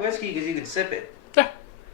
whiskey because you can sip it. Yeah.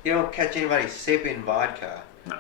You don't catch anybody sipping vodka. No.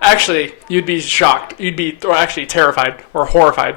Actually, you'd be shocked. You'd be actually terrified or horrified.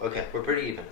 Okay, we're pretty even.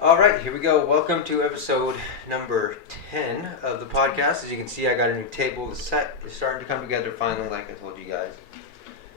All right, here we go. Welcome to episode number 10 of the podcast. As you can see, I got a new table. The set is starting to come together finally, like I told you guys.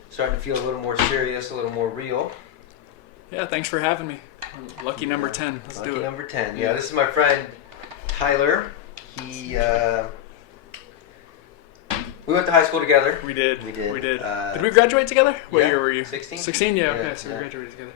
Starting to feel a little more serious, a little more real. Yeah, thanks for having me. Lucky number 10. Let's do it. Lucky number 10. Yeah, this is my friend Tyler. We went to high school together. We did. Did we graduate together? What year were you? 16. 16, yeah. Okay, so we graduated together.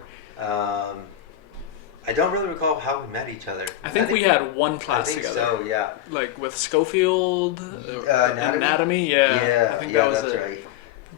I don't really recall how we met each other. I think we had one class together. So, yeah. Like with Schofield, anatomy. Yeah, I think that was that's it. right.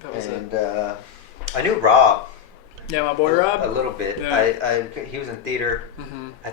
That was it. I knew Rob. Yeah, my boy Rob. A little bit. Yeah. He was in theater. Mm-hmm. I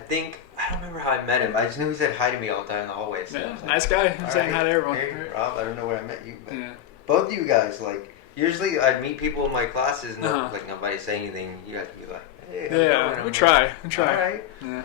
don't remember how I met him. I just knew he said hi to me all the time in the hallway. So yeah, nice guy. Saying hi to everyone. Hey, Rob, I don't know where I met you, but yeah. Both of you guys, like, usually I'd meet people in my classes and Uh-huh. like nobody say anything. You have to be like, hey. Yeah, we try. All right. Yeah.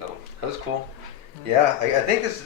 So that was cool. Yeah, I think this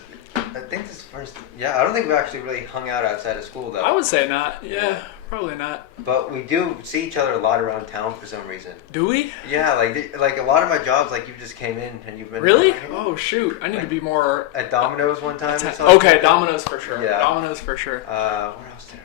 first. Yeah, I don't think we actually really hung out outside of school though. I would say not. Yeah, probably not. But we do see each other a lot around town for some reason. Do we? Yeah, like a lot of my jobs, like you just came in and you've been. Really? Oh shoot! I need to be more. At Domino's one time or something. Okay, Domino's for sure. Yeah. Domino's for sure. Where else did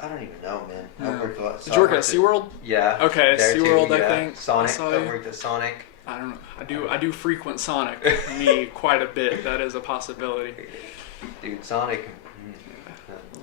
I don't even know, man. Yeah. I worked a lot. Did you work at SeaWorld? Yeah. Okay, there SeaWorld, too, yeah. I think. Sonic. I worked at Sonic. I don't know. I do frequent Sonic. Me quite a bit. That is a possibility. Dude, Sonic.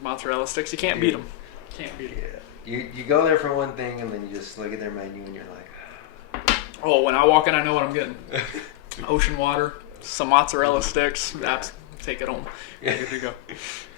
Mozzarella sticks. You can't beat them. Can't beat them. Yeah. You go there for one thing and then you just look at their menu and you're like. Oh, when I walk in, I know what I'm getting. Ocean water, some mozzarella sticks. Take it home. Yeah. Good to go.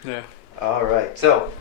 Yeah. All right. So.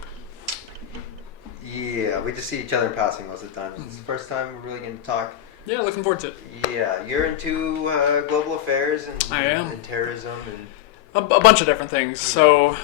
Yeah, we just see each other in passing most of the time. This is the first time we're really getting to talk. Yeah, looking forward to it. Yeah, you're into global affairs and I am. And terrorism and a bunch of different things. So,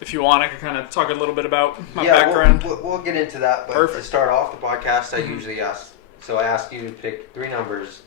if you want, I can kind of talk a little bit about my background. We'll get into that. But Perfect. To start off the podcast, I usually ask. So I ask you to pick 3 numbers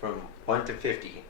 from 1 to 50.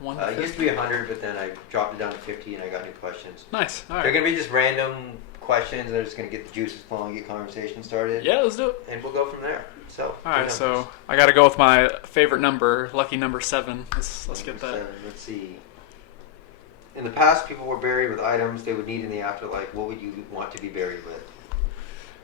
1 to 50. It used to be 100, but then I dropped it down to 50, and I got new questions. Nice. All right. They're gonna be just random questions. They're just gonna get the juices flowing, get conversation started. Yeah, let's do it. And we'll go from there. So. All right, so I got to go with my favorite number, lucky number 7. Let's get that. 7. Let's see. In the past, people were buried with items they would need in the afterlife. What would you want to be buried with?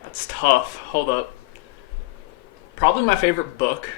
That's tough. Hold up. Probably my favorite book.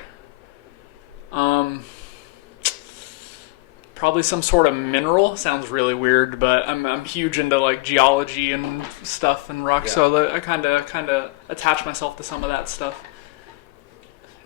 Probably some sort of mineral. Sounds really weird, but I'm huge into like geology and stuff and rock, so I kind of attach myself to some of that stuff.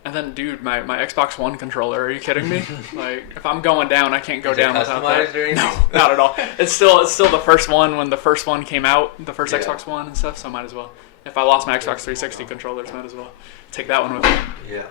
And then, dude, my Xbox One controller. Are you kidding me? Like, if I'm going down, I can't go down without that. No, not at all. It's still the first one when the first one came out, the first Xbox One and stuff. So might as well. If I lost my Xbox 360 controllers, might as well take that one with me. Yeah,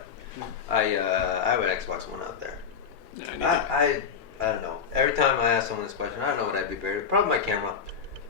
I have an Xbox One out there. Yeah, I don't know. Every time I ask someone this question, I don't know what I'd be buried with. Probably my camera.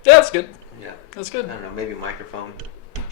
Yeah, that's good. Yeah, that's good. I don't know. Maybe a microphone.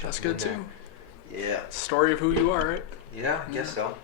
That's good too. Yeah. Story of who you are, right? Yeah, I guess so.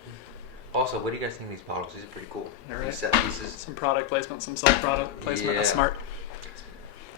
Also, what do you guys think of these bottles? These are pretty cool. Right. These set pieces. Some product placement, some self-product placement. That's smart.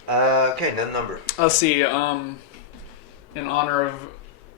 Okay, another number. Let's see. In honor of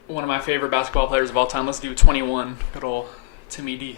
one of my favorite basketball players of all time, let's do 21. Good old Timmy D.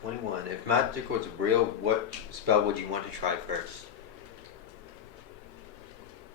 21. If magic was real, what spell would you want to try first?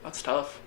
That's tough.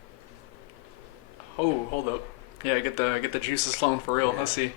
Oh, hold up. Yeah, get the juices flowing for real. Yeah. Let's see.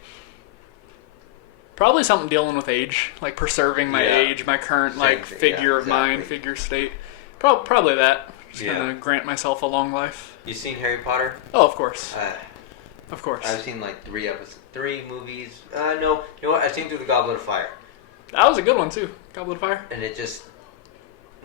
Probably something dealing with age, like preserving my age, my current figure of mind, figure state. Probably that. Just gonna grant myself a long life. You seen Harry Potter? Oh, of course. Of course. I've seen like 3 movies. No, you know what? I've seen through the Goblet of Fire. That was a good one too. Goblet of Fire. And it just,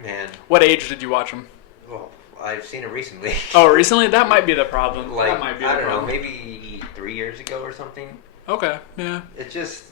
man. What age did you watch them? Well, I've seen it recently. Oh, recently? That might be the problem. Like, that might be I the don't problem. know, maybe 3 years ago or something. Okay, yeah. It just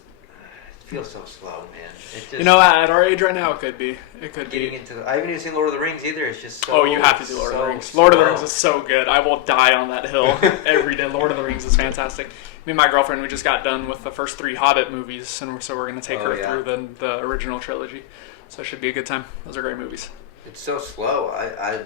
feels so slow, man. It just, You know, at our age right now, it could be. It could getting be. into. I haven't even seen Lord of the Rings either. It's just so. Oh, you have to do Lord of the so Rings. Lord of the slow. Rings is so good. I will die on that hill every day. Lord of the Rings is fantastic. Me and my girlfriend, we just got done with the first 3 Hobbit movies, and so we're going to take her through the original trilogy. So it should be a good time. Those are great movies. It's so slow. I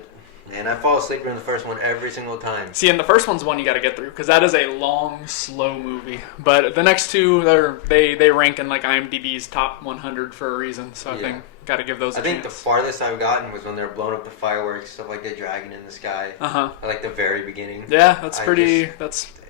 fall asleep during the first one every single time. See, and the first one's one you got to get through because that is a long, slow movie. But the next 2, they rank in like IMDb's top 100 for a reason. So I think got to give those. I think the farthest I've gotten was when they're blowing up the fireworks, stuff like the dragon in the sky. I like the very beginning. Yeah, that's pretty.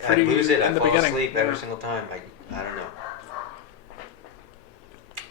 I lose it. In the fall beginning. asleep every single time. I don't know.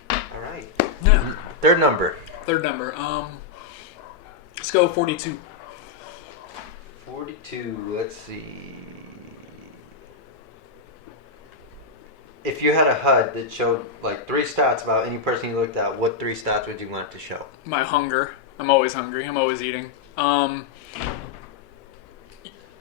All right. Yeah. Third number. Let's go 42. 42. Let's see. If you had a HUD that showed like 3 stats about any person you looked at, what 3 stats would you want it to show? My hunger. I'm always hungry. I'm always eating. But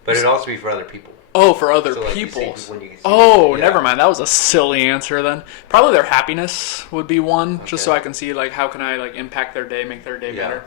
it'd also be for other people. Oh, for other so, like, people. Yeah. Never mind. That was a silly answer then. Probably their happiness would be one, just so I can see like how can I like impact their day, make their day better.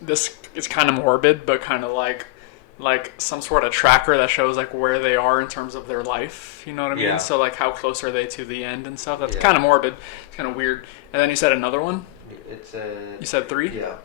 This is kind of morbid, but kind of like some sort of tracker that shows like where they are in terms of their life. You know what I mean? Yeah. So like how close are they to the end and stuff. That's kind of morbid. It's kind of weird. And then you said another one. You said 3. Yeah.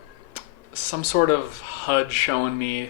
Some sort of HUD showing me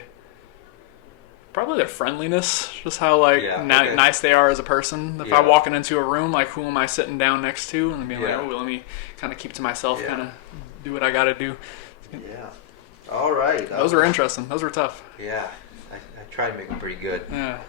probably their friendliness, just how like nice they are as a person. If I'm walking into a room, like who am I sitting down next to, and being like, oh, let me kind of keep to myself, kind of do what I got to do. Yeah. All right. Those were interesting. Those were tough. Yeah. I try to make them pretty good. Yeah.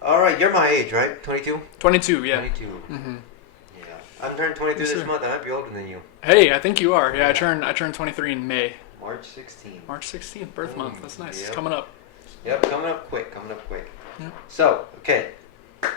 All right. You're my age, right? 22? 22, yeah. 22. Mm-hmm. Yeah. I'm turning 22 this month. I might be older than you. Hey, I think you are. Yeah, I turned 23 in May. March 16th. March 16th, birth month. That's nice. It's coming up. Yep, coming up quick. Yep. So, okay.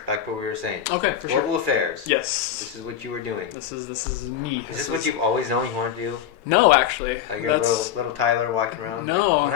Back to what we were saying. Okay, for sure. Global affairs. Yes. This is what you were doing. This is me. Is this what you've always known you want to do? No, actually. Like your little Tyler walking around? No,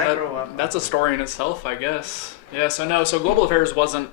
that's a story in itself, I guess. Yeah, so global affairs wasn't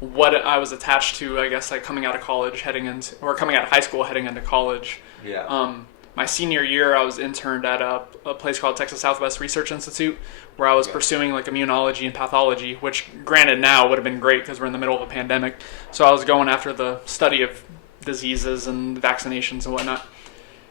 what I was attached to, I guess, like coming out of college, coming out of high school, heading into college. Yeah. My senior year, I was interned at a place called Texas Southwest Research Institute, where I was pursuing like immunology and pathology, which granted now would have been great because we're in the middle of a pandemic. So I was going after the study of diseases and vaccinations and whatnot.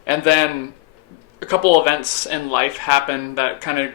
And then a couple events in life happened that kind of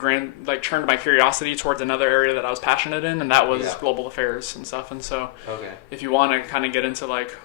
turned my curiosity towards another area that I was passionate in, and that was global affairs and stuff. And so if you want to kind of get into like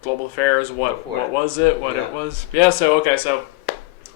global affairs, what was it, it was. Yeah, so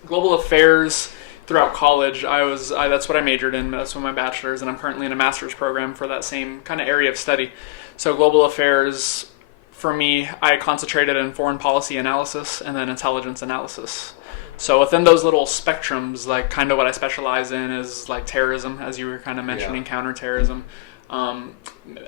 global affairs throughout college, that's what I majored in. That's what my bachelor's, and I'm currently in a master's program for that same kind of area of study. So global affairs, for me, I concentrated in foreign policy analysis and then intelligence analysis. So within those little spectrums, like kind of what I specialize in is like terrorism, as you were kind of mentioning, counterterrorism.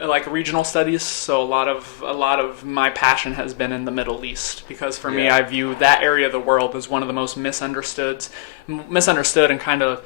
Like regional studies, so a lot of my passion has been in the Middle East, because for me, I view that area of the world as one of the most misunderstood and kind of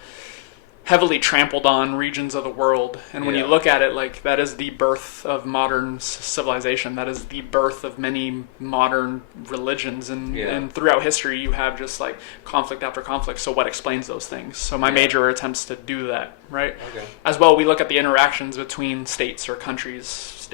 heavily trampled on regions of the world. And when you look at it, like that is the birth of modern civilization. That is the birth of many modern religions, and throughout history you have just like conflict after conflict. So what explains those things? So my major attempts to do that, right? Okay. As well, we look at the interactions between states or countries.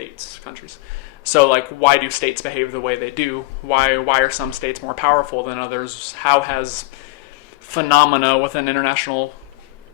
So like, why do states behave the way they do? Why are some states more powerful than others? How has phenomena within international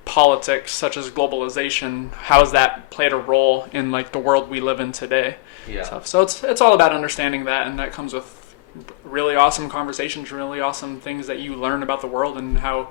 politics, such as globalization, how has that played a role in like the world we live in today? So it's all about understanding that, and that comes with really awesome conversations, really awesome things that you learn about the world and how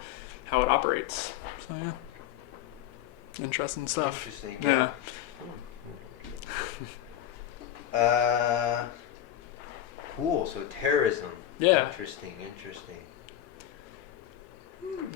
it operates. So interesting stuff. Interesting. Cool. So terrorism. Interesting.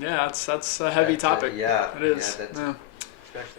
Yeah, that's a heavy topic. It is.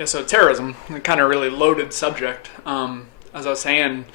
So terrorism, a kind of really loaded subject. As I was saying,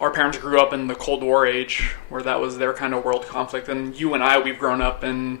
our parents grew up in the Cold War age, where that was their kind of world conflict, and you and I, we've grown up in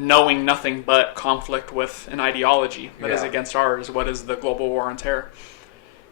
knowing nothing but conflict with an ideology that is Yeah. against ours. What is the global war on terror?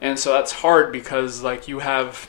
And so that's hard because like you have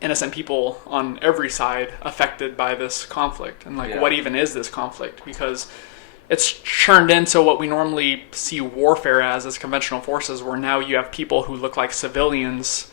innocent people on every side affected by this conflict. And like, Yeah. what even is this conflict? Because it's churned into what we normally see warfare as conventional forces, where now you have people who look like civilians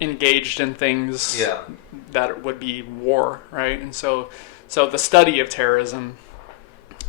engaged in things Yeah. that would be war, right? And so the study of terrorism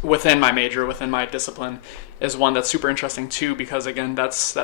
within my major, within my discipline, is one that's super interesting too, because again, that's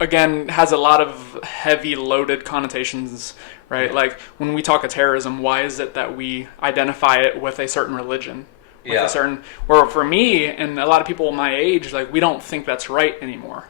again has a lot of heavy loaded connotations, right? Yeah. Like when we talk of terrorism, why is it that we identify it with a certain religion? With Yeah. a certain, where for me and a lot of people my age, like we don't think that's right anymore.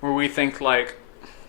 Where we think like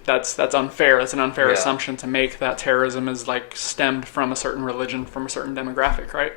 that's unfair. That's an unfair Yeah. assumption to make that terrorism is like stemmed from a certain religion, from a certain demographic, right?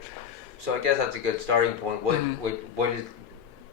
So I guess that's a good starting point. What Mm-hmm. what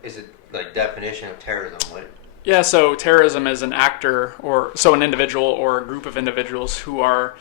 is it like definition of terrorism? What? Yeah, so terrorism is an actor or so an individual or a group of individuals who are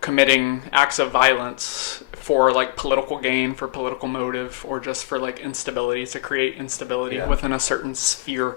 committing acts of violence for like political gain, for political motive, or just for like instability, to create instability Yeah. within a certain sphere,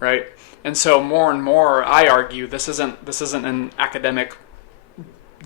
right? And so more and more I argue this isn't an academic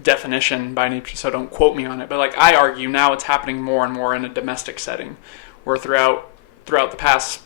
definition by any, so don't quote me on it, but like I argue now it's happening more and more in a domestic setting, where throughout the past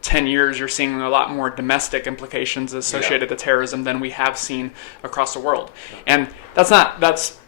10 years you're seeing a lot more domestic implications associated to terrorism than we have seen across the world. And that's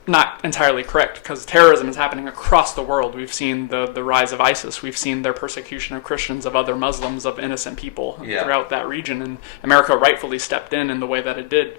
not entirely correct, because terrorism is happening across the world. We've seen the rise of ISIS. We've seen their persecution of Christians, of other Muslims, of innocent people throughout that region, and America rightfully stepped in the way that it did.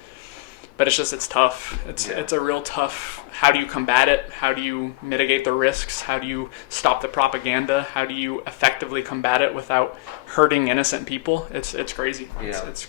But it's tough. It's a real tough. How do you combat it? How do you mitigate the risks? How do you stop the propaganda? How do you effectively combat it without hurting innocent people? It's crazy. Yeah. It's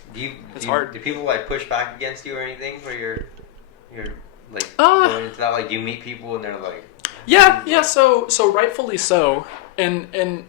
It's hard. Do people like push back against you or anything where you're like Uh, going into that? Like you meet people and they're like, Yeah. So rightfully so, and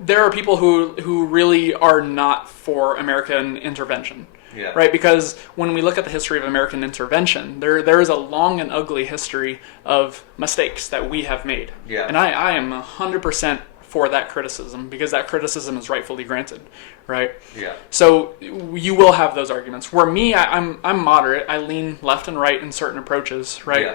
there are people who really are not for American intervention. yeah, Right, because when we look at the history of American intervention, there is a long and ugly history of mistakes that we have made. Yeah. And I am 100% for that criticism, because that criticism is rightfully granted, right? Yeah. So you will have those arguments. Where me, I'm moderate. I lean left and right in certain approaches, right? Yeah.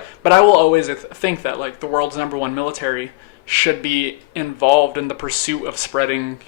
But I will always think that like the world's #1 military should be involved in the pursuit of spreading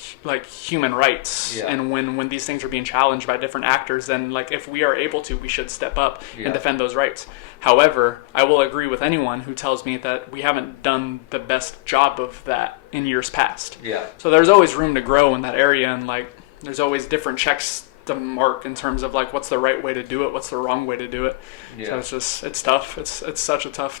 like human rights. Yeah. And when these things are being challenged by different actors, then like if we are able to, we should step up Yeah. and defend those rights. However, I will agree with anyone who tells me that we haven't done the best job of that in years past. Yeah. So there's always room to grow in that area, and like there's always different checks to mark in terms of like what's the right way to do it, what's the wrong way to do it. Yeah. So it's tough. It's such a tough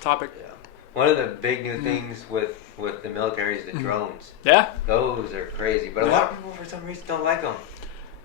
topic. Yeah. One of the big new things with the military is the drones. Yeah. Those are crazy, but a lot of people for some reason don't like them.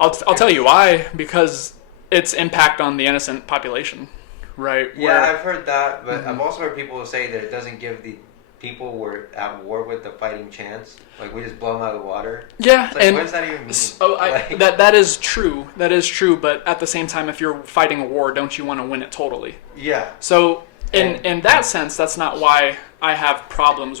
I'll tell you why, because its impact on the innocent population, right? Yeah, I've heard that, but I've also heard people say that it doesn't give the people we're at war with the fighting chance. Like we just blow them out of the water. Yeah, It's like, and what does that even mean? so Like- that is true. That is true. But at the same time, if you're fighting a war, don't you want to win it totally? Yeah. So in that sense, that's not why I have problems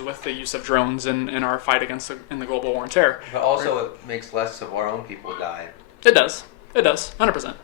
with the use of drones in our fight against in the global war on terror. But also, it makes less of our own people die. It does. 100%.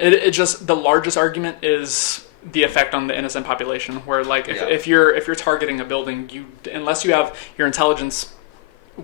It just, the largest argument is the effect on the innocent population, where like if you're targeting a building, unless you have your intelligence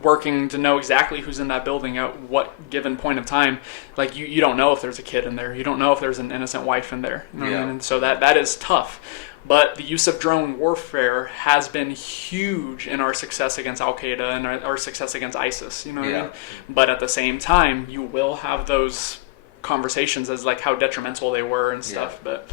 working to know exactly who's in that building at what given point of time, like you don't know if there's a kid in there, you don't know if there's an innocent wife in there, you know what I mean? And so that is tough. But the use of drone warfare has been huge in our success against Al-Qaeda and our success against ISIS, you know what I mean? But at the same time, you will have those conversations as like how detrimental they were and stuff. But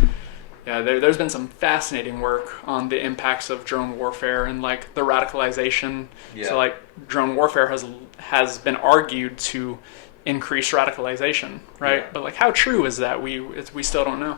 yeah, there's been some fascinating work on the impacts of drone warfare and like the radicalization. So like drone warfare has been argued to increase radicalization, right? But like how true is that? We still don't know.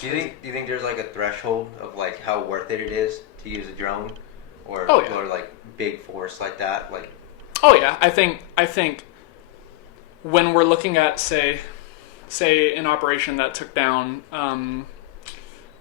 Do you think there's like a threshold of like how worth it is to use a drone, or or like big force like that? Like, oh yeah, I think when we're looking at say an operation that took down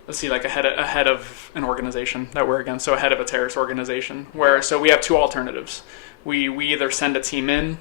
let's see, like a head of an organization that we're against, so a head of a terrorist organization, so we have two alternatives. We either send a team in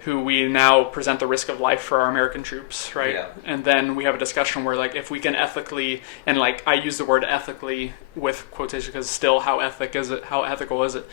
who we now present the risk of life for our American troops, right? Yeah. And then we have a discussion where, like, if we can ethically, and like I use the word ethically with quotation because still how ethical is it?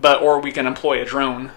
But or we can employ a drone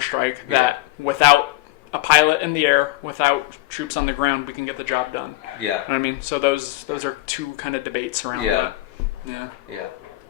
strike that without a pilot in the air, without troops on the ground, we can get the job done. Yeah. You know what I mean? So those are two kind of debates around that. Yeah. Yeah.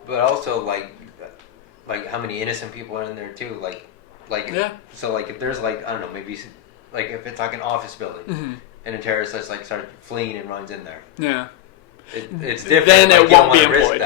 But also like how many innocent people are in there too, so like if there's like I don't know, maybe like if it's like an office building and a terrorist just like starts fleeing and runs in there. Yeah. It's different. Then like, it won't be employed.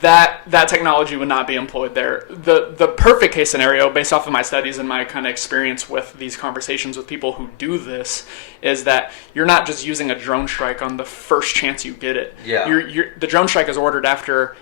That technology would not be employed there. The perfect case scenario, based off of my studies and my kind of experience with these conversations with people who do this, is that you're not just using a drone strike on the first chance you get it. Yeah. The drone strike is ordered after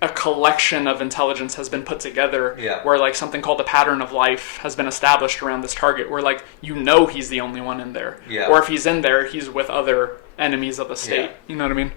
a collection of intelligence has been put together, where like something called the pattern of life has been established around this target, where like he's the only one in there, or if he's in there, he's with other enemies of the state. You know what I mean?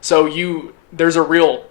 So there's a real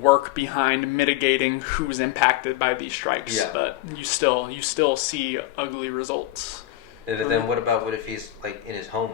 work behind mitigating who's impacted by these strikes, but you still see ugly results. And then what if he's like in his home,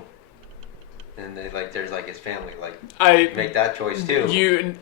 and there's like his family, make that choice too.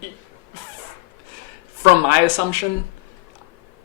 From my assumption,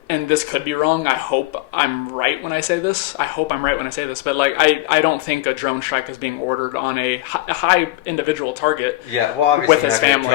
and this could be wrong, I hope I'm right when I say this. But like I don't think a drone strike is being ordered on a high individual target. Yeah, well, obviously with his family.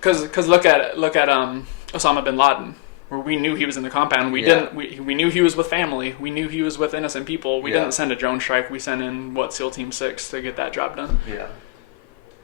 Because look at Osama bin Laden, where we knew he was in the compound. We knew he was with family. We knew he was with innocent people. We didn't send a drone strike. We sent in SEAL Team 6 to get that job done. Yeah.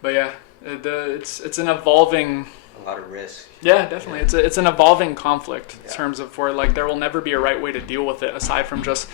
But yeah, it's an evolving. A lot of risk. Yeah, definitely. Yeah. It's an evolving conflict in terms of where like there will never be a right way to deal with it aside from just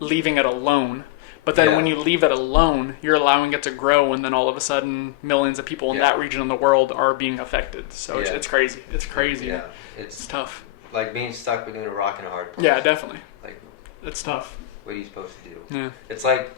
leaving it alone. But then when you leave it alone, you're allowing it to grow, and then all of a sudden millions of people in that region of the world are being affected. So it's crazy. It's crazy. Yeah. It's tough. Like being stuck between a rock and a hard place. Yeah, definitely. Like it's tough. What are you supposed to do? Yeah. It's like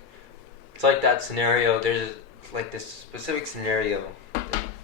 that scenario. There's like this specific scenario.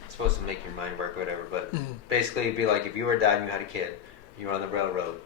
Supposed to make your mind work or whatever, but basically it'd be like if you were a dad and you had a kid, you were on the railroad,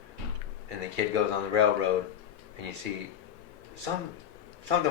and the kid goes on the railroad, and you see something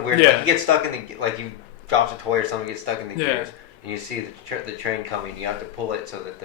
weird. Like he gets stuck in the he drops a toy or something, gets stuck in the gears, and you see the train coming. You have to pull it so that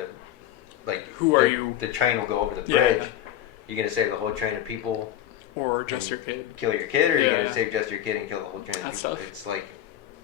the train will go over the bridge. You're gonna save the whole train of people, or just your kid? Kill your kid, or you're gonna save just your kid and kill the whole train? That's tough. It's like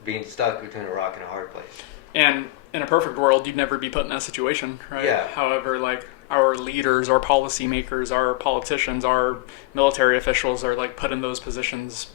being stuck between a rock and a hard place. And in a perfect world, you'd never be put in that situation, right? Yeah. However, like our leaders, our policymakers, our politicians, our military officials are like put in those positions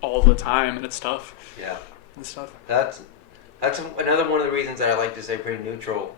all the time, and it's tough. Yeah. It's tough. That's another one of the reasons that I like to stay pretty neutral.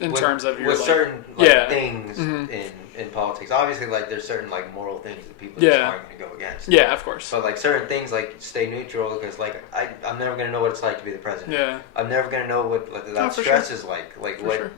In terms of your certain things in politics, obviously, like there's certain like moral things that people just aren't going to go against. Yeah, of course. But like certain things, like stay neutral because like I'm never going to know what it's like to be the president. Yeah. I'm never going to know what that stress is like. Like what. Sure.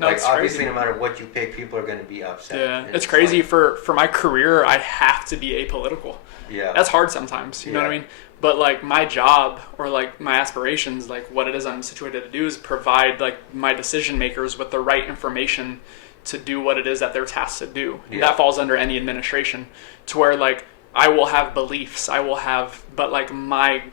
No, like obviously, crazy. No matter what you pick, people are going to be upset. Yeah, it's crazy. For my career, I have to be apolitical. Yeah. That's hard sometimes. You know what I mean? But like my job or like my aspirations, like what it is I'm situated to do is provide like my decision makers with the right information to do what it is that they're tasked to do. And that falls under any administration, to where like I will have beliefs, but like my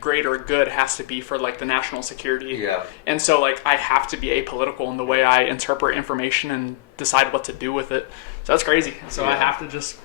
greater good has to be for like the national security. Yeah. And so like I have to be apolitical in the way I interpret information and decide what to do with it. So that's crazy. So I have to just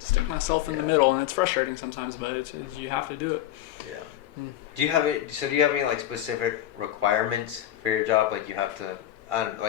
stick myself in the middle, and it's frustrating sometimes, but you have to do it. Yeah. Do you have any like specific requirements for your job? Like you have to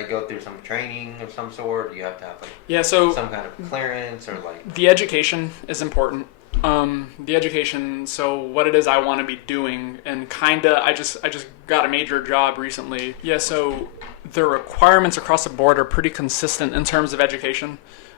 go through some training of some sort? Do you have to have some kind of clearance or like the education is important. The education, so what it is I want to be doing, and I just got a major job recently. Yeah, so the requirements across the board are pretty consistent in terms of education,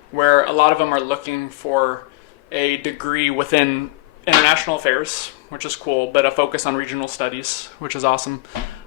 where a lot of them are looking for a degree within international affairs, which is cool, but a focus on regional studies, which is awesome.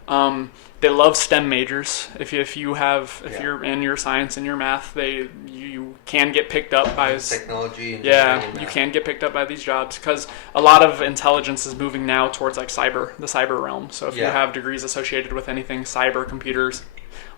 They love STEM majors. If you're in your science and your math, you can get picked up by technology. And you can get picked up by these jobs because a lot of intelligence is moving now towards like the cyber realm. So if you have degrees associated with anything cyber, computers,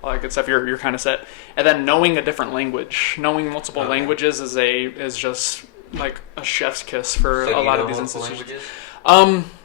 all that good stuff, you're kind of set. And then knowing a different language, knowing multiple languages is just like a chef's kiss for a lot of these institutions. Languages?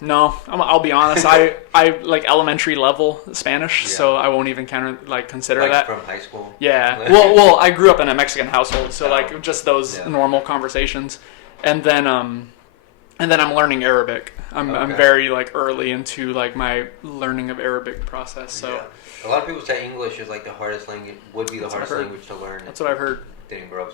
No, I'll be honest. I like elementary level Spanish, so I won't even consider like that from high school. Yeah. well, I grew up in a Mexican household, so like just those normal conversations, and then I'm learning Arabic. I'm very like early into like my learning of Arabic process. So a lot of people say English is like the hardest language. Would be the hardest language to learn. That's what I've heard. Didn't grow up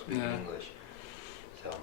speaking English.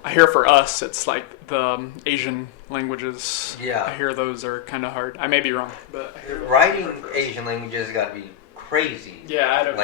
I hear for us, it's like the Asian languages. Yeah. I hear those are kind of hard. I may be wrong, but writing Asian languages has got to be crazy. Yeah, I don't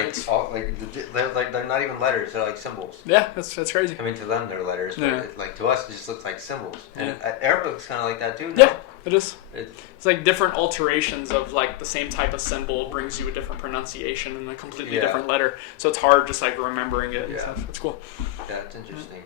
they're not even letters; they're like symbols. Yeah, that's crazy. I mean, to them they're letters, but to us it just looks like symbols. And Arabic's kind of like that too. No? Yeah, it is. It's like different alterations of like the same type of symbol brings you a different pronunciation and a completely different letter. So it's hard just like remembering it and stuff. It's cool. Yeah, it's interesting.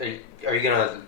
Are you gonna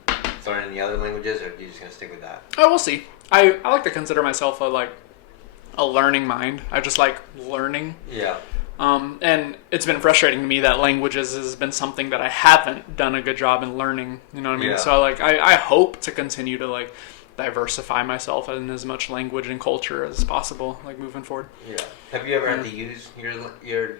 learn any other languages, or are you just gonna stick with that? Oh, we'll see. I like to consider myself a learning mind. I just like learning. Yeah. And it's been frustrating to me that languages has been something that I haven't done a good job in learning. You know what I mean? Yeah. So I hope to continue to like diversify myself in as much language and culture as possible, like moving forward. Yeah. Have you ever had to use your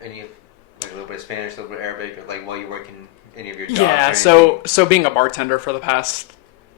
any of like a little bit of Spanish, a little bit of Arabic, or like while you're working any of your jobs? Yeah. So being a bartender for the past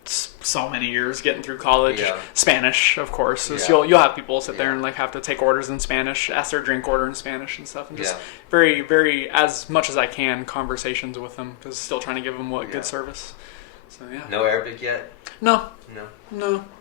so many years, getting through college, Spanish, of course. You'll have people sit there and like have to take orders in Spanish, ask their drink order in Spanish and stuff, and just very, very as much as I can conversations with them because still trying to give them good service. So No Arabic yet? No.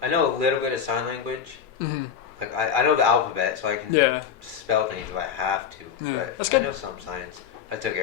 I know a little bit of sign language. Mm-hmm. Like I know the alphabet, so I can spell things if I have to. Yeah, but that's good. I know some signs. I took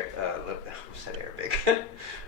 said Arabic.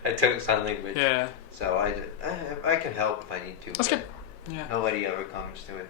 I took sign language. Yeah. So I can help if I need to. That's good. Yeah. Nobody ever comes to it.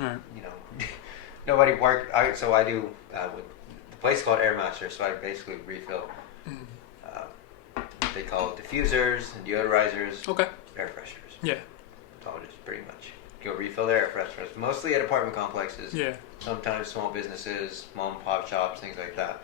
All right. You know, nobody work. So I do with the place called Airmaster. So I basically refill. They call it diffusers and deodorizers. Okay. Air fresheners. Yeah. That's all it is, pretty much. Go refill their air fresheners. Mostly at apartment complexes. Yeah. Sometimes small businesses, mom and pop shops, things like that.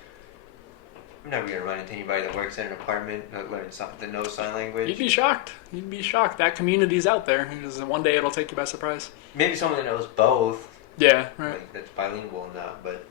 I'm never gonna run into anybody that works in an apartment that learns something that knows sign language. You'd be shocked. That community's out there. One day it'll take you by surprise. Maybe someone that knows both. Yeah, right. Like, that's bilingual and that, but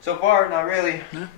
so far not really. Yeah.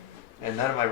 And none of my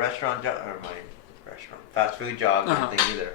fast food jobs or anything either.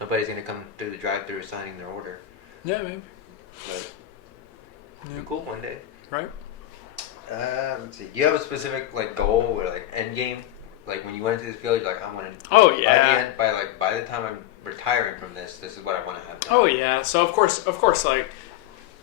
Nobody's gonna come through the drive-thru signing their order. Yeah, maybe. But it'd be cool one day. Right. Let's see. Do you have a specific like goal or like end game? Like when you went into this field, you're like, I want to. Oh yeah. By the time I'm retiring from this is what I want to have done. Oh yeah. So of course, like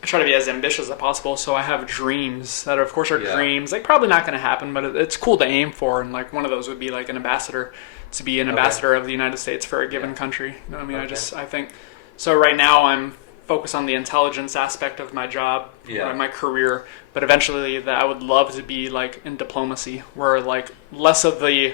I try to be as ambitious as possible. So I have dreams that, of course, are dreams. Like probably not going to happen, but it's cool to aim for. And like one of those would be like an ambassador, to be an ambassador of the United States for a given country. You know what I mean? Okay. I think. So right now I'm focused on the intelligence aspect of my job, my career. But eventually, that I would love to be like in diplomacy, where like less of the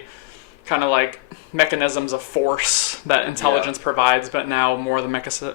kind of like mechanisms of force that intelligence provides, but now more the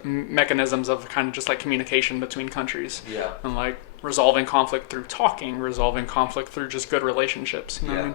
mechanisms of kind of just like communication between countries. Yeah. And like resolving conflict through talking, resolving conflict through just good relationships. You know what I mean?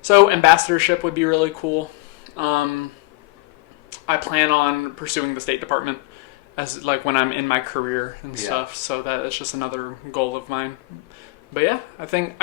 So ambassadorship would be really cool. I plan on pursuing the State Department as like when I'm in my career and stuff. So that is just another goal of mine. But yeah, I think,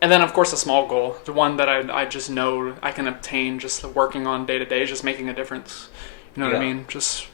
and then of course a small goal, the one that I just know I can obtain just working on day to day, just making a difference. You know what I mean? Just.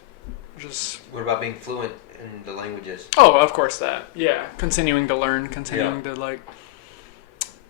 What about being fluent in the languages? Oh, of course that. Yeah, continuing to learn, continuing to like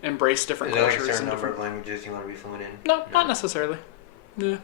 embrace different cultures. Is there like a certain number of languages you want to be fluent in? No, not necessarily. Yeah,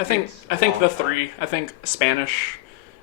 I think the three. I think Spanish.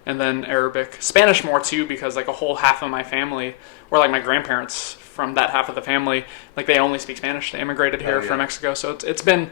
And then Arabic. Spanish more too, because like a whole half of my family, or like my grandparents from that half of the family, like they only speak Spanish. They immigrated here from Mexico. So it's been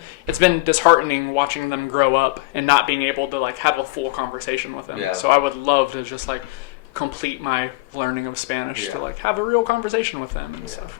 disheartening watching them grow up and not being able to like have a full conversation with them. Yeah. So I would love to just like complete my learning of Spanish to like have a real conversation with them and stuff.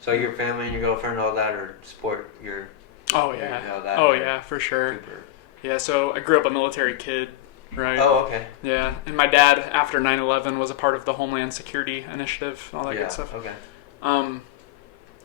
So your family and your girlfriend, all that, or support your Oh yeah, for sure. Super. Yeah, so I grew up a military kid, right? Oh, okay. Yeah, and my dad, after 9/11, was a part of the Homeland Security Initiative and all that good stuff. Okay.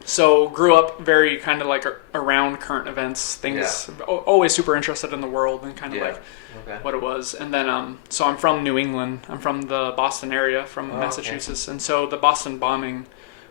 So grew up very kind of like around current events, things. Always super interested in the world and kind of like what it was. And then, so I'm from New England. I'm from the Boston area, from Massachusetts, and so the Boston bombing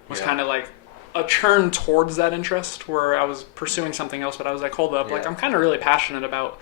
was kind of like a turn towards that interest, where I was pursuing something else, but I was like, hold up, like I'm kind of really passionate about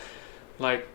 like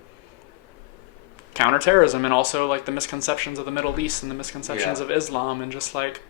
counterterrorism and also like the misconceptions of the Middle East and the misconceptions of Islam and just like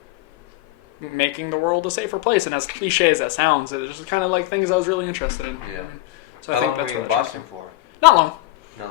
making the world a safer place. And as cliche as that sounds, it's just kind of like things I was really interested in. Yeah. So How I think long that's were you what in Boston for? Not long.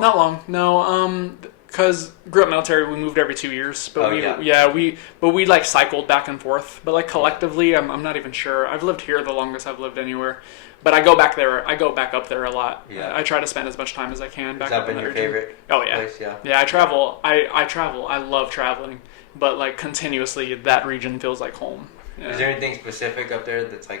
Not long. No, because grew up military, we moved every 2 years, but we like cycled back and forth. But like collectively, I'm not even sure. I've lived here the longest I've lived anywhere, but I go back there. I go back up there a lot. Yeah. I try to spend as much time as I can back up in that region. Has that been your favorite? Oh yeah. Place? Yeah. Yeah, I travel. I travel. I love traveling, but like continuously, that region feels like home. Yeah. Is there anything specific up there that's like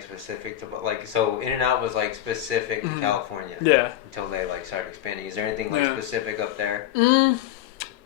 specific to like, so In-N-Out was like specific to California? Yeah. Until they like started expanding. Is there anything like specific up there? I'm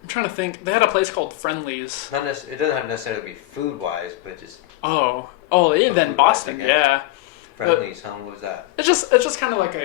trying to think. They had a place called Friendly's. It doesn't have to necessarily be food wise, but just then Boston, yeah. Friendly's, what was that? It's just kind of like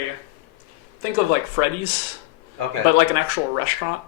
think of like Freddy's, but like an actual restaurant.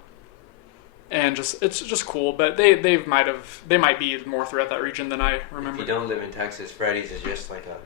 And it's just cool, but they might be more throughout that region than I remember. If you don't live in Texas, Freddy's is just like a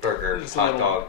burger, hot dog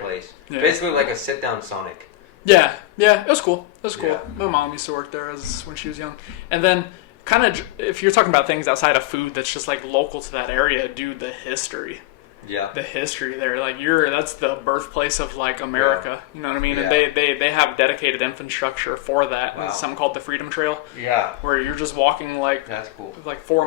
place. Yeah. Basically like a sit down Sonic. Yeah, it was cool. Yeah. My mom used to work there when she was young. And then kind of, if you're talking about things outside of food that's just like local to that area, dude, the history. Yeah. The history there, like that's the birthplace of like America. You know what I mean? And they have dedicated infrastructure for that. Wow. Something called the Freedom Trail. Yeah. Where you're just walking like that's cool. Like 4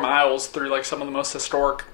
miles through like some of the most historic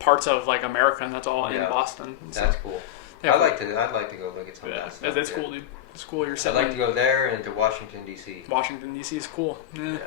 parts of like America, and that's all in Boston. That's cool. Yeah, I'd like to go look at some of that stuff. It's cool, dude. It's cool. I'd like to go there and to Washington D.C. Washington D.C. is cool. Yeah.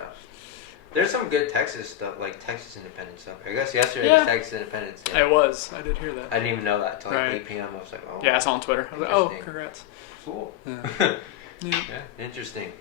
There's some good Texas stuff, like Texas Independence stuff. I guess yesterday was Texas Independence Day. It was. I did hear that. I didn't even know that until like 8 p.m. I was like, oh. Yeah, I saw on Twitter. I was like, oh, congrats. Cool. Yeah. Interesting.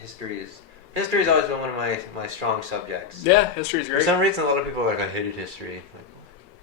History has always been one of my strong subjects. Yeah, history is great. For some reason, a lot of people are like, I hated history.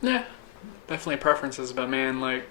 Yeah, definitely preferences, but man, like,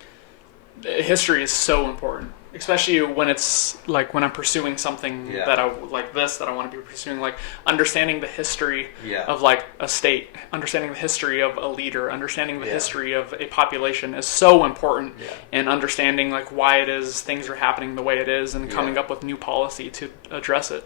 history is so important. Especially when it's like when I'm pursuing something that I like that I want to be pursuing, like understanding the history of like a state, understanding the history of a leader, understanding the history of a population is so important, and understanding like why it is things are happening the way it is, and coming up with new policy to address it.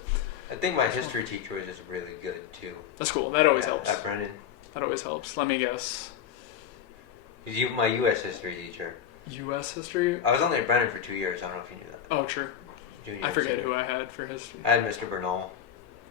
I think my history teacher was just really good too. That's cool. That always helps. At Brennan. That always helps. Let me guess. He's my U.S. history teacher. U.S. history? I was only at Brennan for 2 years. I don't know if you knew that. Oh, true. I forget who I had for history. I had Mr. Bernal.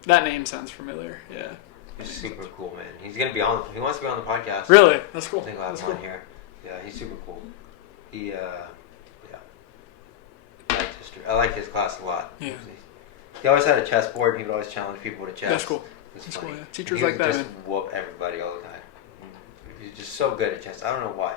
That name sounds familiar. Yeah. He's super cool, man. He's gonna be on. He wants to be on the podcast. Really? That's cool. I think I'll have him on here. Yeah, he's super cool. He, I liked history. I liked his class a lot. Yeah. He always had a chessboard, and he would always challenge people to chess. That's cool. That's cool. Yeah. Teachers like that, man. He would just whoop everybody all the time. He's just so good at chess. I don't know why.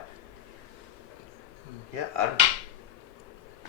Yeah, I don't know.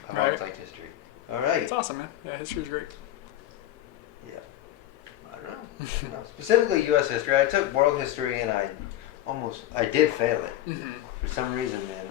I've always liked history. All right. It's awesome, man. Yeah, history's great. Yeah. I don't know. Specifically U.S. history. I took world history and I did fail it. Mm-hmm. For some reason, man.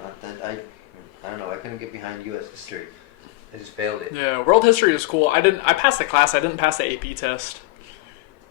I don't know. I couldn't get behind U.S. history. I just failed it. Yeah, world history is cool. I passed the class. I didn't pass the AP test.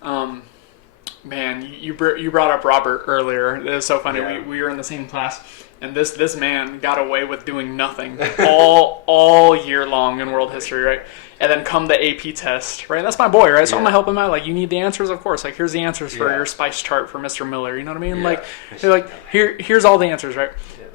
Man, you brought up Robert earlier. It was so funny. Yeah. We were in the same class, and this man got away with doing nothing all year long in world history, right? And then come the AP test, right? And that's my boy, right? So I'm gonna help him out. Like, you need the answers, of course. Like, here's the answers for your spice chart for Mr. Miller. You know what I mean? Yeah. Like, here's all the answers, right? Yeah.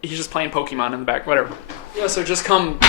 He's just playing Pokemon in the back, whatever. Yeah, so just come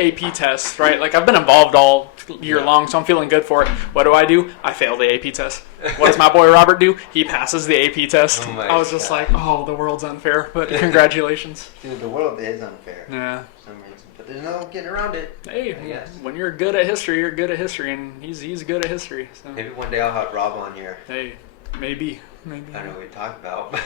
AP test, right? Like, I've been involved all year long, so I'm feeling good for it. What do? I fail the AP test. What does my boy Robert do? He passes the AP test. I was just like, oh, the world's unfair, but congratulations. Dude, the world is unfair. Yeah. For some reason, but there's no getting around it. Hey, when you're good at history, you're good at history, and he's good at history. So. Maybe one day I'll have Rob on here. Hey, maybe. I don't know what we talk about.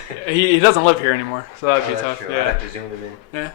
He doesn't live here anymore, so that'd be tough. True. Yeah. I'd have to zoom him in.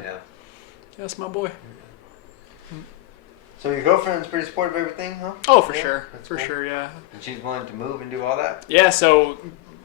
Yeah. That's my boy. So your girlfriend's pretty supportive of everything, huh? Oh, for Yeah, sure. that's For cool. sure, yeah. And she's willing to move and do all that? Yeah, so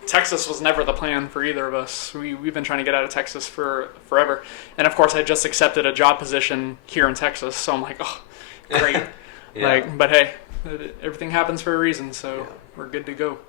Texas was never the plan for either of us. We've been trying to get out of Texas for forever. And of course, I just accepted a job position here in Texas, so I'm like, oh, great. Yeah. But hey, everything happens for a reason, so Yeah. we're good to go.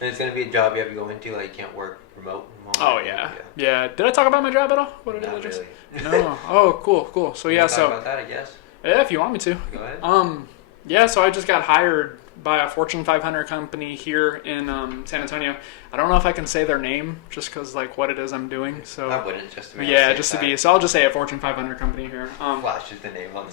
And it's going to be a job you have to go into, like you can't work remote. Oh, yeah. Did I talk about my job at all? What did I Not just? really. No. Oh, cool. So We yeah, can talk so about that, I guess. yeah, if you want me to. Go ahead. Yeah, so I just got hired by a Fortune 500 company here in San Antonio. I don't know if I can say their name just because like what it is I'm doing. So I wouldn't, just to be yeah, honest, just to be. So I'll just say a Fortune 500 company here. flashes the name on the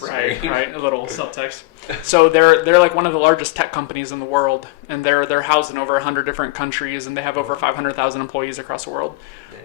screen. Right, a little subtext. So they're like one of the largest tech companies in the world, and they're housed in over 100 different countries, and they have over 500,000 employees across the world.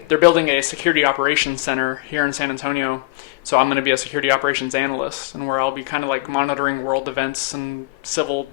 They're building a security operations center here in San Antonio. So I'm going to be a security operations analyst, and where I'll be kind of like monitoring world events and civil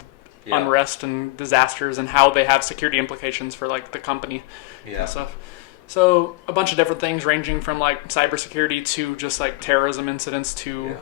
unrest and disasters and how they have security implications for like the company and stuff. So a bunch of different things ranging from like cybersecurity to just like terrorism incidents to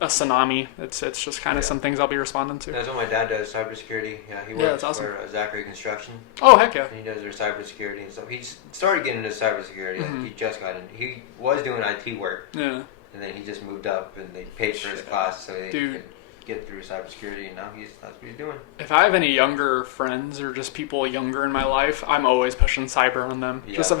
a tsunami. It's just kind of some things I'll be responding to. That's what my dad does, cybersecurity. Yeah, he works that's awesome. for Zachary Construction. Oh, heck yeah. And he does their cybersecurity and stuff. He started getting into cybersecurity. Like, he just got in. He was doing IT work. Yeah. And then he just moved up, and they paid for his class so he could get through cybersecurity, and now that's what he's doing. If I have any younger friends or just people younger in my life, I'm always pushing cyber on them. Just of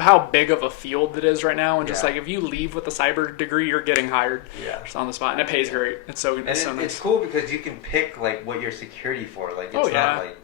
how big of a field it is right now, and just like if you leave with a cyber degree, you're getting hired just on the spot, and it pays great. It's so nice. It's cool because you can pick like what you're security for. Like it's not like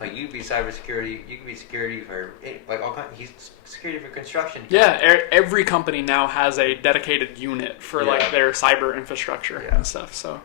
like you could be cybersecurity, you could be security for like all kinds. He's security for construction. Yeah, every company now has a dedicated unit for like their cyber infrastructure and stuff. So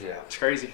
it's crazy.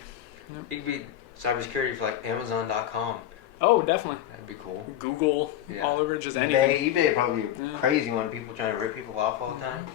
You could be cybersecurity for like Amazon.com. Oh, definitely. That'd be cool. Google, all over, just anything. eBay probably crazy one. People trying to rip people off all the time.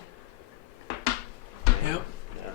Yep. Yeah.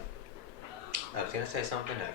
I was gonna say something. I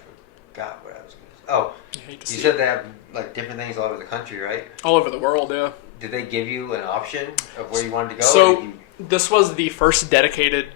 forgot what I was gonna say. Oh, you said they have like different things all over the country, right? All over the world, yeah. Did they give you an option of where you wanted to go? So this was the first dedicated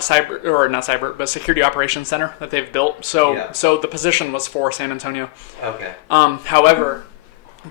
security operations center that they've built. So the position was for San Antonio. Okay. However,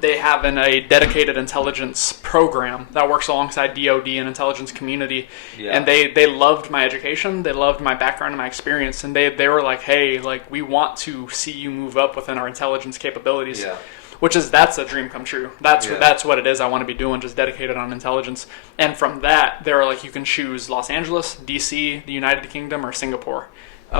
they have a dedicated intelligence program that works alongside DoD and intelligence community. Yeah. And they loved my education, they loved my background and my experience, and they were like, hey, like we want to see you move up within our intelligence capabilities. Yeah. That's a dream come true. That's what it is I want to be doing, just dedicated on intelligence. And from that, they were like, you can choose Los Angeles, DC, the United Kingdom, or Singapore. I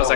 was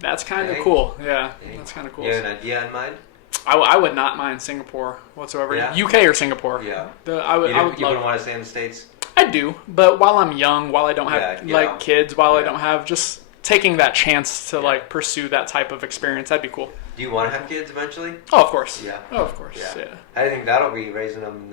that's kind of cool. Yeah, that's kind of cool. You have an idea in mind? I would not mind Singapore whatsoever. Yeah. UK or Singapore. Yeah. I wouldn't want to stay in the States? I do, but while I'm young, while I don't have kids, while I don't have, just taking that chance to like pursue that type of experience, that'd be cool. Do you want to have kids eventually? Oh, of course. Yeah. Oh, of course. Yeah. I think that'll be raising them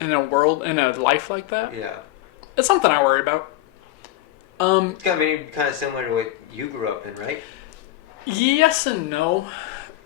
in a life like that. Yeah. It's something I worry about. It's kind of similar to what you grew up in, right? Yes and no.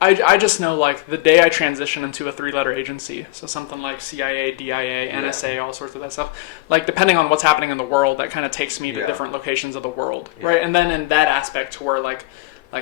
I just know, like, the day I transition into a 3-letter agency, so something like CIA, DIA, NSA, all sorts of that stuff, like, depending on what's happening in the world, that kind of takes me to different locations of the world, right? And then in that aspect to where, like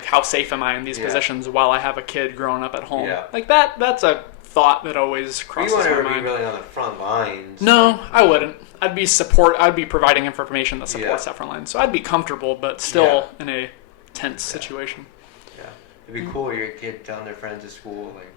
how safe am I in these positions while I have a kid growing up at home? Yeah. Like, that's a thought that always crosses my mind. You wouldn't be really on the front lines. No, I wouldn't. I'd be providing information that supports that front line, so I'd be comfortable, but still in a tense situation. It'd be cool, your kid telling their friends at school, like,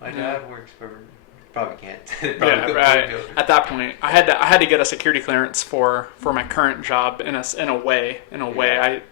my dad works for... Probably can't. Right. At that point, I had to get a security clearance for my current job in a way,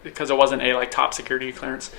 because it wasn't a like top security clearance,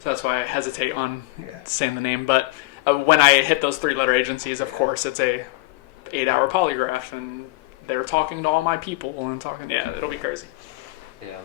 so that's why I hesitate on saying the name. But when I hit those 3-letter agencies, of course, it's a 8-hour polygraph, and they're talking to all my people and talking. Yeah, it'll be crazy. Yeah.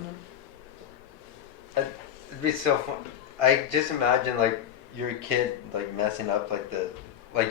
It'd be so fun. I just imagine like your kid like messing up like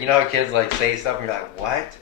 you know how kids like say stuff and you're like, what?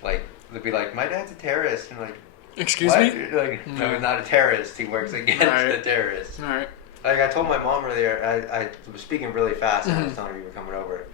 Like they'd be like, my dad's a terrorist, and like, excuse what? me? Like, no, he's not a terrorist. He works against the terrorists. All right. Like I told my mom earlier, I was speaking really fast and I was telling her you were coming over,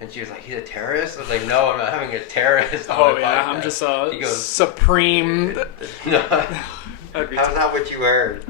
and she was like, he's a terrorist? I was like, no, I'm not having a terrorist on my podcast. I'm just a supreme That'd be How's not what you heard?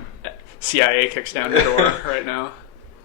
CIA kicks down your door right now.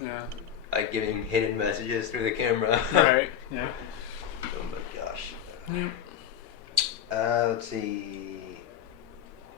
Yeah. Like giving hidden messages through the camera. Right. Yeah. Oh my gosh. Yeah. Let's see.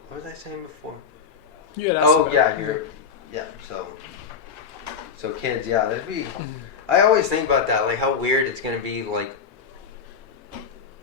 What was I saying before? You had asked Oh about yeah. So kids, yeah, that'd be. I always think about that, like how weird it's gonna be, like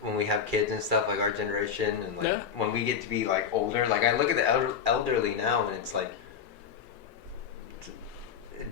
when we have kids and stuff, like our generation, and like when we get to be like older. Like I look at the elderly now, and it's like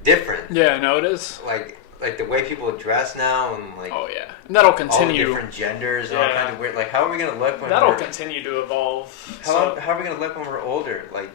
different. Yeah, no, it is. Like the way people dress now, and like and that'll continue. All the different genders, and all kinds of weird. Like how are we gonna look when that'll continue to evolve? How are we gonna look when we're older? Like.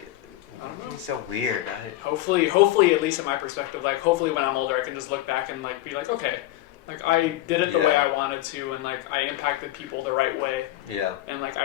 I don't know. It's so weird. Hopefully, at least in my perspective, like hopefully when I'm older, I can just look back and like be like, okay, like I did it the way I wanted to, and like I impacted people the right way. Yeah. And like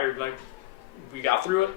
we got through it.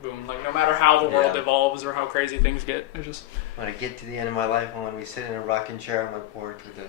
Boom. Like no matter how the world evolves or how crazy things get, it's just. When I get to the end of my life, I want to be sitting in a rocking chair on my porch with a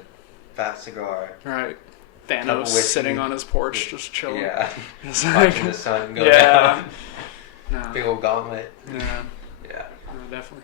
fat cigar. Right. Thanos sitting on his porch, just chilling. Yeah. Watching the sun go down. No. Big old gauntlet. Yeah. Yeah. No, definitely.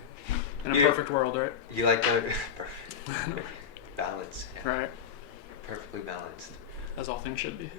In a perfect world, right? You like the perfect balance. Yeah. Right. Perfectly balanced. As all things should be.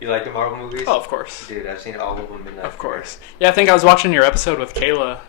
You like the Marvel movies? Oh, of course. Dude, I've seen all of them. Of course. Yeah, I think I was watching your episode with Kayla.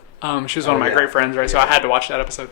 She was one of my great friends, right? Yeah. So I had to watch that episode.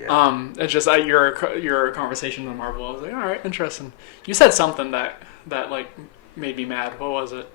Yeah. It's just your conversation on Marvel. I was like, all right, interesting. You said something that like made me mad. What was it?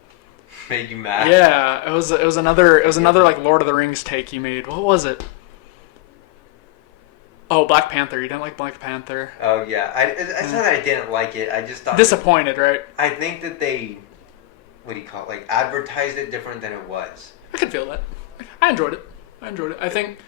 Made you mad? Yeah, it was another like Lord of the Rings take you made. What was it? Oh, Black Panther. You didn't like Black Panther? Oh yeah, I said I didn't like it. I just thought disappointed, right? I think that they, what do you call it? Like advertised it different than it was. I could feel that. I enjoyed it. I think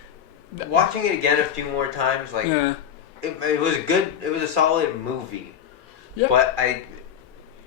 watching it again a few more times, like it was good. It was a solid movie. Yeah. But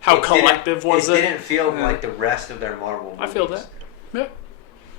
how collective was it? It didn't feel like the rest of their Marvel movies. I feel that. Yeah.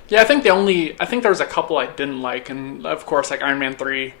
Yeah, I think there was a couple I didn't like, and of course like Iron Man 3,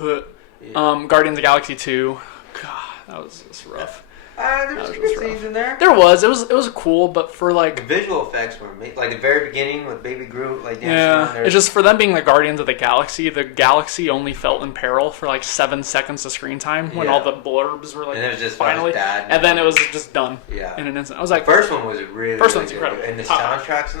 Guardians of the Galaxy 2. God, that was just rough. There was some good scenes in there. There was. It was cool, but for like the visual effects were like the very beginning with Baby Groot, like it's just for them being the Guardians of the galaxy only felt in peril for like 7 seconds of screen time when all the blurbs were like and it was just finally, and then it was just done. Yeah. In an instant, I was like, the first one was really one's incredible, and the soundtracks in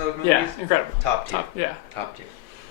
those movies, incredible, top tier,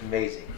amazing.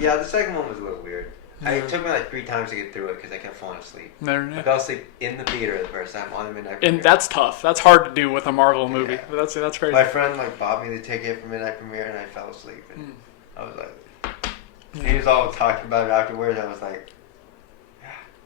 Yeah, the second one was a little weird. It took me like 3 times to get through it because I kept falling asleep. I fell asleep in the theater the first time on the midnight premiere. And that's tough. That's hard to do with a Marvel movie. Yeah. But that's crazy. My friend like bought me the ticket for midnight premiere and I fell asleep. And I was like, he was all talking about it afterwards. I was like,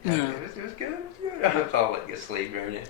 it was good. I was all like asleep during it.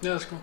Yeah, that's cool.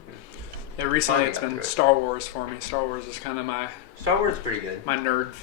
Yeah, recently it's been Star Wars for me. Star Wars is kind of my... Star Wars is pretty good. My nerd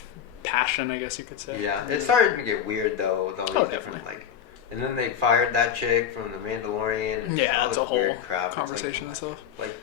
passion, I guess you could say. Yeah, it started to get weird though with all these different like, and then they fired that chick from the Mandalorian. And that's a whole conversation and stuff. Like,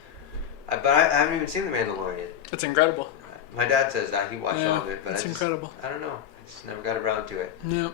but I haven't even seen the Mandalorian. It's incredible. My dad says that he watched all of it, but it's incredible. I don't know. I just never got around to it. Yeah.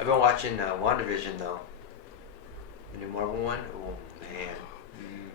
I've been watching WandaVision though. The new Marvel one. Oh man.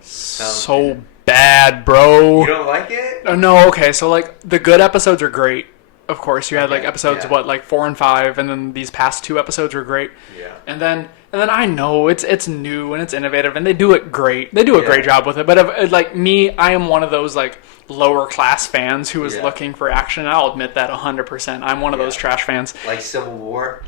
So bad, bro. You don't like it? Oh, no. Okay, so like the good episodes are great. Of course, you had like episodes like 4 and 5, and then these past 2 episodes were great. Yeah. And then I know it's new and it's innovative, and they do it great. They do a great job with it. But if, like me, I am one of those like lower class fans who is looking for action. I'll admit that 100%. I'm one of those trash fans. Like Civil War.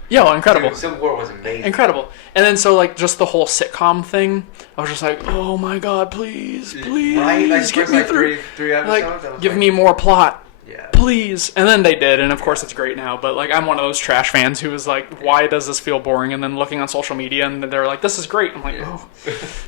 Yeah, well, incredible. Dude, Civil War was amazing. Incredible. And then so like just the whole sitcom thing, I was just like, oh my god, please, right? Like, get me through. Three episodes. Like, give me more plot. Yeah. Please. And then they did, and of course it's great now, but like I'm one of those trash fans who is like, why does this feel boring? And then looking on social media and they're like, this is great. I'm like, oh.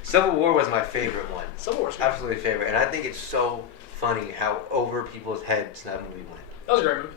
Civil War was my favorite one. Civil War's great. Absolutely favorite. And I think it's so funny how over people's heads that movie went. That was a great movie.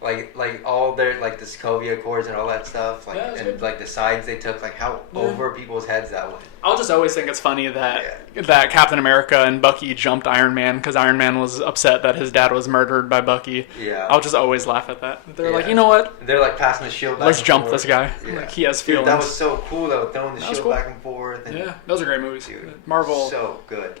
Like all their like the Sokovia Accords and all that stuff, like and like the sides they took, like how over people's heads that went. I'll just always think it's funny that Captain America and Bucky jumped Iron Man because Iron Man was upset that his dad was murdered by Bucky. Yeah, I'll just always laugh at that. They're like, you know what? They're like passing the shield. Let's jump this guy. Yeah. Like he has feelings. Dude, that was so cool though, throwing the shield back and forth. And those are great movies. Dude, Marvel, so good.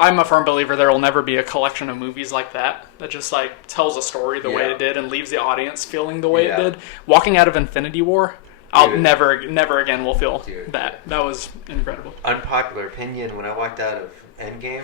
I'm a firm believer there will never be a collection of movies like that just like tells a story the way Yeah. it did and leaves the audience feeling the way Yeah. it did. Walking out of Infinity War, I'll Dude. never again will feel Dude. that. That was incredible. Unpopular opinion, when I walked out of Endgame,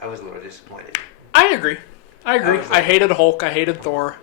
I was a little disappointed. I agree. I was like- I hated Hulk. I hated Thor.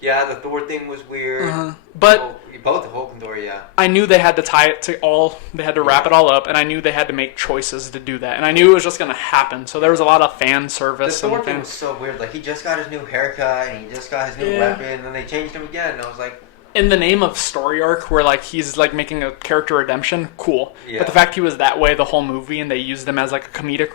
Yeah, the Thor thing was weird. But both Hulk and Thor, yeah. I knew they had to tie it to all. They had to wrap it all up, and I knew they had to make choices to do that. And I knew it was just going to happen. So there was a lot of fan The service. Thor and thing was so weird. Like, he just got his new haircut, and he just got his new weapon, and then they changed him again. And I was like... In the name of story arc, where like he's like making a character redemption, cool. Yeah. But the fact he was that way the whole movie, and they used him as like a comedic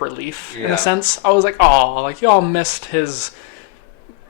relief in Yeah. a sense, I was like, oh, like y'all missed his,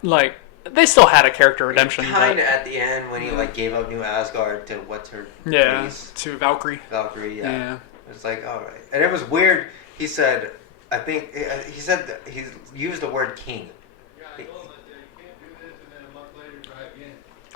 like they still had a character redemption. Kind of at the end when he like gave up New Asgard to what's her face? To Valkyrie. Valkyrie, yeah. Yeah. It's like, all right. And it was weird. He said, I think, he said that he used the word king.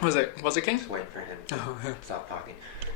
Was it King? Just waiting for him to Oh, yeah. stop talking.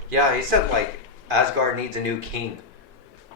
Yeah, he said like Asgard needs a new king,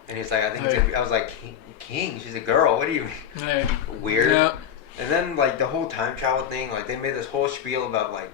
and he's like, I think it's gonna be, I was like, king? She's a girl. What do you mean? Hey. Weird. Yeah. And then like the whole time travel thing, like they made this whole spiel about like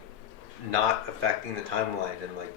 not affecting the timeline and like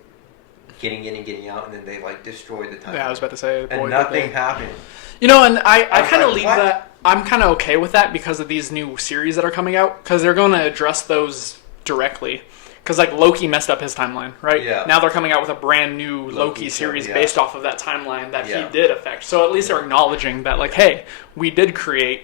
getting in and getting out, and then they like destroyed the timeline. Yeah, I was about to say. And nothing happened. You know, and I was kind of like, leave what? that. I'm kind of okay with that because of these new series that are coming out, because they're going to address those directly. Because like Loki messed up his timeline, right? Yeah. Now they're coming out with a brand new Loki show, series yeah. based off of that timeline that Yeah. he did affect. So at least they're acknowledging that, like, hey, we did create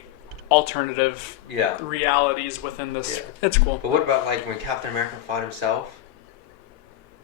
alternative Yeah. realities within this. Yeah. It's cool. But what about like when Captain America fought himself?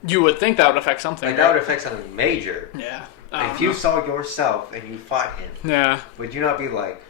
You would think that would affect something. Like right? that would affect something major. Yeah. If you saw yourself and you fought him, Yeah. would you not be like,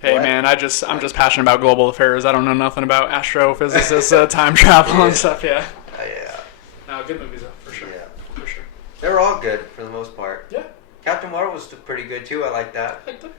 Hey what? man, I'm just passionate about global affairs. I don't know nothing about astrophysicists, time travel and stuff. Yeah. yeah, No, good movies though, for sure. yeah. For sure. They were all good for the most part. Yeah. Captain Marvel was pretty good too. I like that. Liked it.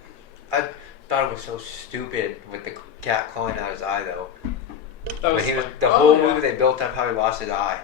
I thought it was so stupid with the cat clawing out his eye though. That was When he was fun. the Oh, whole yeah. movie, they built up how he lost his eye,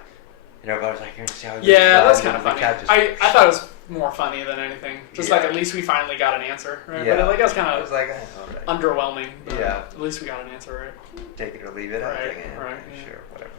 and everybody was like, "You're gonna see how he Yeah, loses that's his eye," kind of and the funny. cat just- I thought it was more funny than anything. Just like Yeah. at least we finally got an answer, right? Yeah. But like, it was I kind was of like, all right, underwhelming. But Yeah. At least we got an answer, right? take it or leave it. I was Right, like, eh, right, okay, yeah. sure, whatever.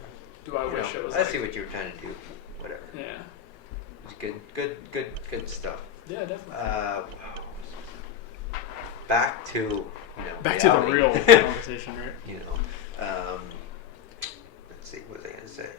Do I You wish know, it was I like... see what you were trying to do. Whatever. Yeah. It was good stuff. Yeah, definitely. Back to Back to the reality. real conversation, right? You know, let's see, what was I gonna say?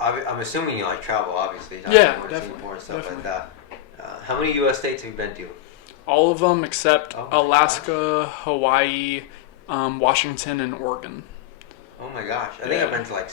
I'm assuming you like travel, obviously. Yeah, Singapore definitely, and stuff definitely. like that. How many U.S. states have you been to? All of them except Oh my Alaska, Hawaii, Washington, and Oregon. Oh my gosh, I think Yeah. I've been to like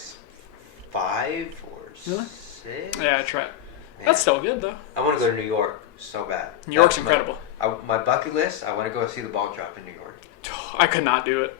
5 or Really? 6. Yeah, I tried. Man, That's still good though. I want to go to New York so bad. New York's That's incredible. My bucket list. I want to go see the ball drop in New York. I could not do it.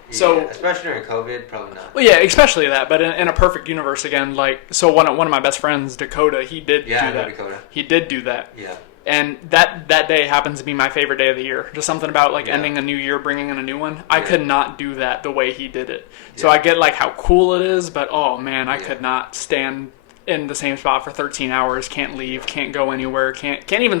So- Yeah, especially during COVID, probably not. Well, yeah, especially that. But in a perfect universe, again, like so, one of my best friends, Dakota, he did Yeah, I do know that. Dakota. He did do that, Yeah, and that day happens to be my favorite day of the year. Just something about like Yeah. ending a new year, bringing in a new one. I Yeah. could not do that the way he did it. So Yeah. I get like how cool it is, but oh man, I Yeah. could not stand in the same spot for 13 hours. Can't leave. Can't go anywhere. Can't even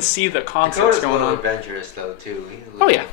see the concerts Dakota's a going little on. adventurous though too. He's a Oh little, yeah,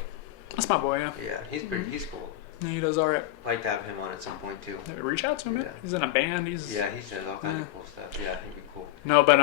that's my boy. Yeah, Yeah, he's pretty. He's cool. Yeah, he does all right. Like to have him on at some point too. Yeah, reach out to him. Man. Yeah. He's in a band. He's Yeah, he says all kinds Yeah. of cool stuff. Yeah, he'd be cool. No, but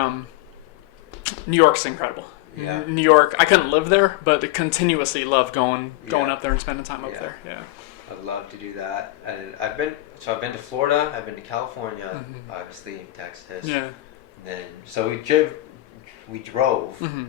New York's incredible. Yeah. New York. I couldn't live there, but I continuously love going Yeah. up there and spending time up Yeah. there. Yeah. I'd love to do that. And I've been to Florida. I've been to California, Mhm. obviously Texas. Yeah. And then so we drove. Mhm.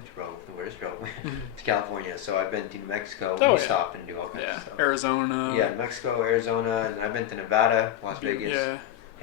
Where's drove? Mhm. to California. So I've been to New Mexico. Oh, we yeah. stop and do all kinds Yeah. of stuff. Arizona. Yeah, New Mexico, Arizona, and I've been to Nevada, Las Vegas, Yeah.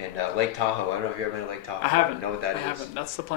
and Lake Tahoe. I don't know if you've ever been to Lake Tahoe. I haven't. know what that I is. haven't. That's the plan.